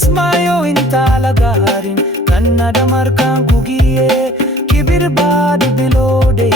ismayo intalagarin kannada markan kugiye kibir bad bilode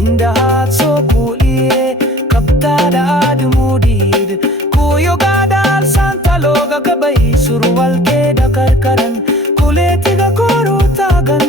inda hat so kuliye kaptada admudid kuyo gadal santaloga kabay surwal ke dakarkaran kuletiga korutagan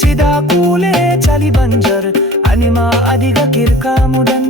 sida kule chali banjar anima adiga kirkamudan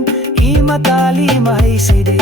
imatali mahaiside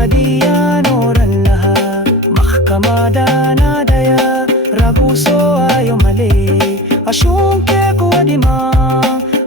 هدية نورا لها محكمة دانا دايا رغوسو آيو مالي أشون كيك ودما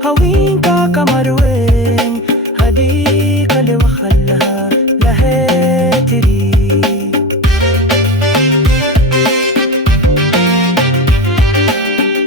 هوين كاكا مروين هديك لوخلها لهيتري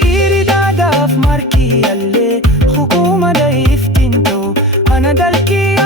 إيري دادا في ماركي اللي حكومة دايفتنتو أنا دالكي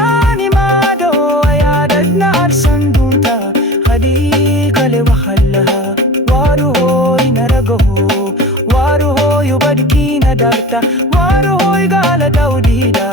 darta waru hoy gala daudida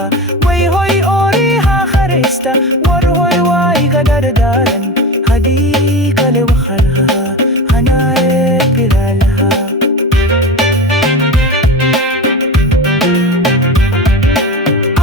way hoy ori ha kharista waru hoy way gadardaran hadi kale wakhalha hana ekiralaha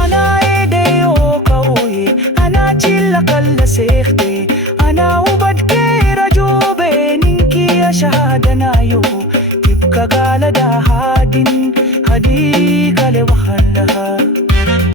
ana edeyo ka oye ana chilla kala sekhte